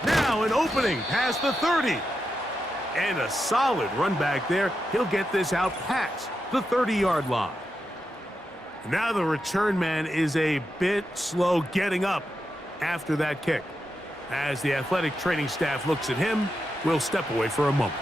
Now an opening past the 30. And a solid run back there. He'll get this out past the 30-yard line. Now the return man is a bit slow getting up after that kick. As the athletic training staff looks at him, we'll step away for a moment.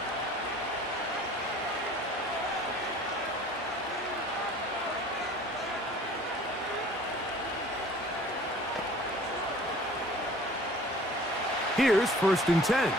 Here's 1st and 10.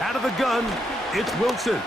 Out of the gun, it's Wilson.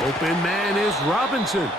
Open man is Robinson.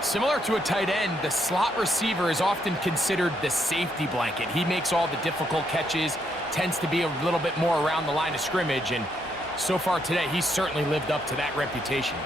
Similar to a tight end, the slot receiver is often considered the safety blanket. He makes all the difficult catches, tends to be a little bit more around the line of scrimmage, and so far today, he's certainly lived up to that reputation.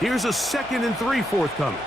Here's a 2nd and 3 forthcoming.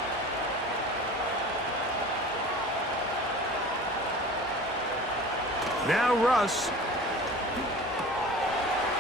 Now Russ.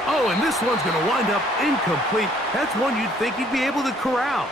Oh, and this one's going to wind up incomplete. That's one you'd think he'd be able to corral.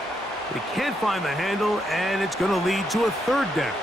But he can't find the handle, and it's going to lead to a 3rd down.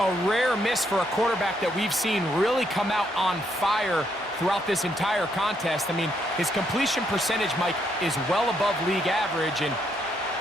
A rare miss for a quarterback that we've seen really come out on fire throughout this entire contest. I mean, his completion percentage, Mike, is well above league average, and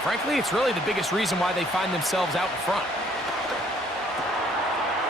frankly, it's really the biggest reason why they find themselves out in front.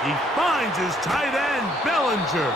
He finds his tight end, Bellinger.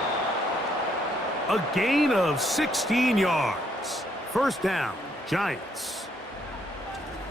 A gain of 16 yards. First down, Giants.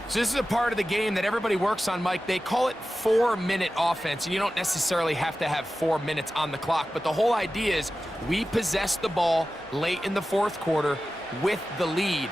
So this is a part of the game that everybody works on, Mike. They call it 4-minute offense, and you don't necessarily have to have 4 minutes on the clock, but the whole idea is we possess the ball late in the 4th quarter with the lead.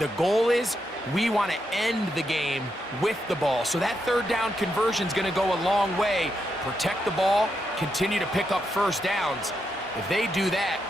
The goal is we want to end the game with the ball. So that 3rd down conversion is going to go a long way. Protect the ball, continue to pick up first downs. If they do that,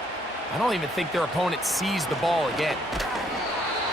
I don't even think their opponent sees the ball again.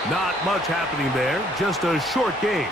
Not much happening there, just a short game.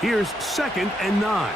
Here's 2nd and 9.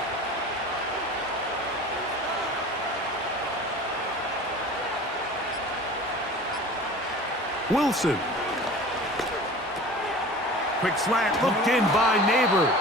Wilson. Quick slant looked in by Neighbors.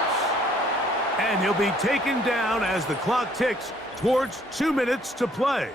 And he'll be taken down as the clock ticks towards 2 minutes to play.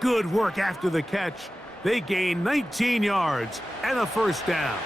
Good work after the catch. They gain 19 yards and a first down.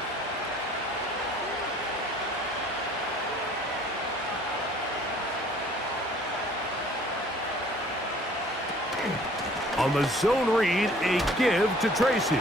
On the zone read, a give to Tracy.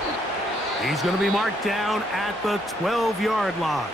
He's going to be marked down at the 12-yard line.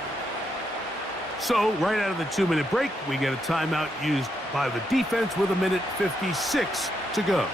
So, right out of the 2-minute break, we get a timeout used by the defense with 1:56 to go.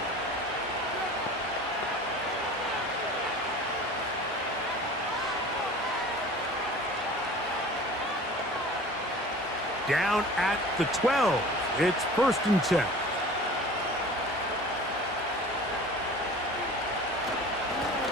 Down at the 12. It's 1st and 10.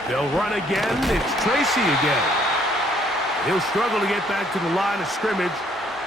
They'll run again. It's Tracy again. He'll struggle to get back to the line of scrimmage.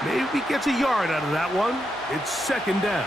Maybe gets a yard out of that one. It's 2nd down.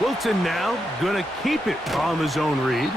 Wilson now going to keep it on the zone read.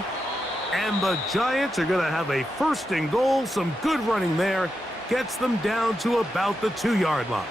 And the Giants are going to have a 1st and goal. Some good running there. Gets them down to about the 2-yard line.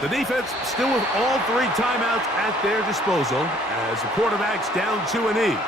The defense still with all 3 timeouts at their disposal as the quarterback's down to a knee.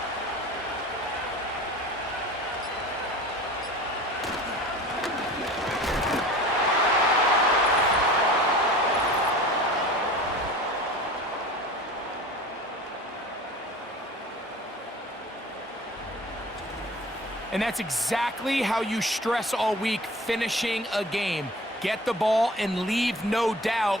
And that's exactly how you stress all week, finishing a game. Get the ball and leave no doubt.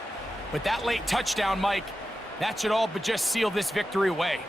But that late touchdown, Mike, that should all but just seal this victory away.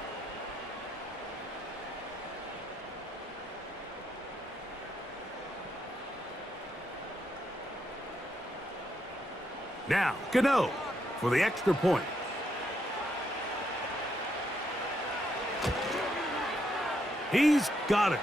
Now, Gano for the extra point. He's got it.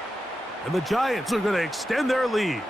And the Giants are going to extend their lead.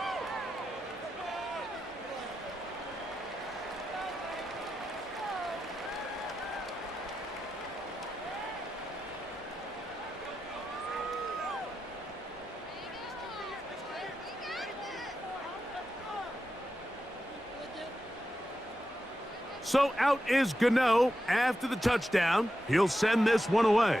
So out is Gano after the touchdown. He'll send this one away.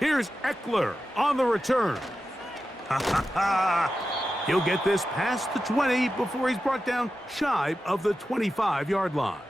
Here's Eckler on the return. He'll get this past the 20 before he's brought down shy of the 25-yard line.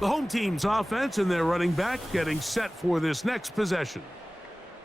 The home team's offense and their running back getting set for this next possession.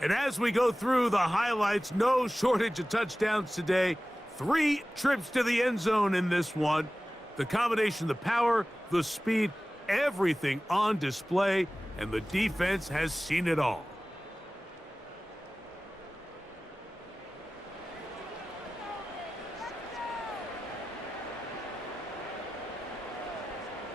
And as we go through the highlights, no shortage of touchdowns today. 3 trips to the end zone in this one. The combination, the power, the speed, everything on display, and the defense has seen it all.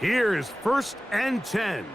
Here's 1st and 10.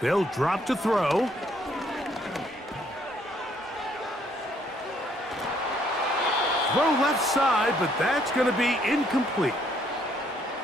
They'll drop to throw. throw left side, but that's going to be incomplete.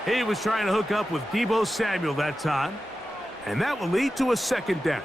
He was trying to hook up with Deebo Samuel that time, and that will lead to a second down.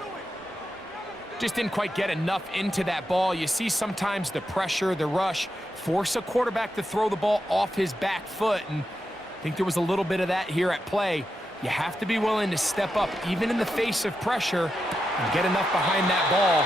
Just didn't quite get enough into that ball. You see sometimes the pressure, the rush, force a quarterback to throw the ball off his back foot, and I think there was a little bit of that here at play. You have to be willing to step up, even in the face of pressure, and get enough behind that ball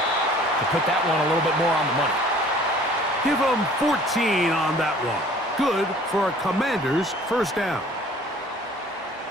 to put that one a little bit more on the money. Give him 14 on that one. Good for a Commanders first down.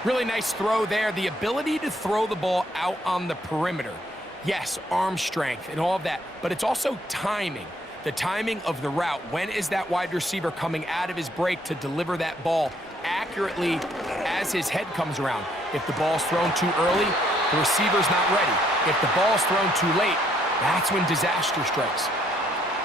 Really nice throw there. The ability to throw the ball out on the perimeter. Yes, arm strength and all of that, but it's also timing. The timing of the route. When is that wide receiver coming out of his break to deliver that ball accurately as his head comes around? If the ball's thrown too early, the receiver's not ready. If the ball's thrown too late, that's when disaster strikes.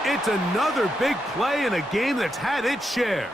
It's another big play in a game that's had its share.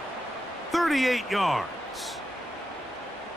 38 yards.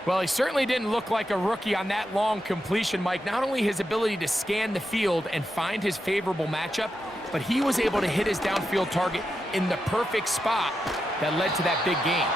Well, he certainly didn't look like a rookie on that long completion, Mike. Not only his ability to scan the field and find his favorable matchup, but he was able to hit his downfield target in the perfect spot that led to that big gain.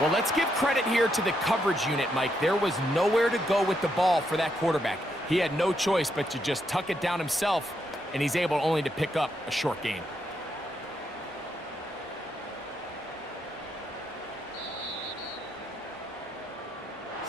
Well, let's give credit here to the coverage unit, Mike. There was nowhere to go with the ball for that quarterback. He had no choice but to just tuck it down himself, and he's able only to pick up a short gain.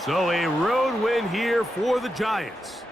So a road win here for the Giants.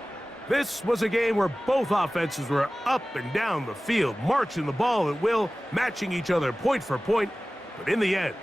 This was a game where both offenses were up and down the field, marching the ball at will, matching each other point for point. But in the end,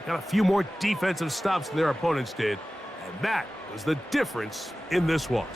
they got a few more defensive stops than their opponents did, and that was the difference in this one.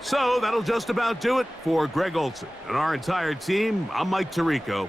So that'll just about do it for Greg Olson and our entire team. I'm Mike Tirico.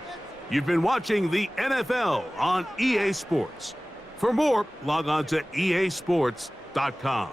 You've been watching the NFL on EA Sports. For more, log on to easports.com.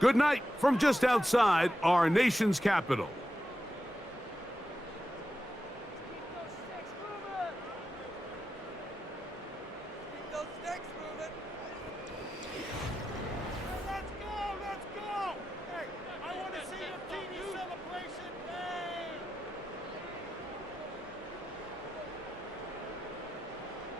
Good night from just outside our nation's capital.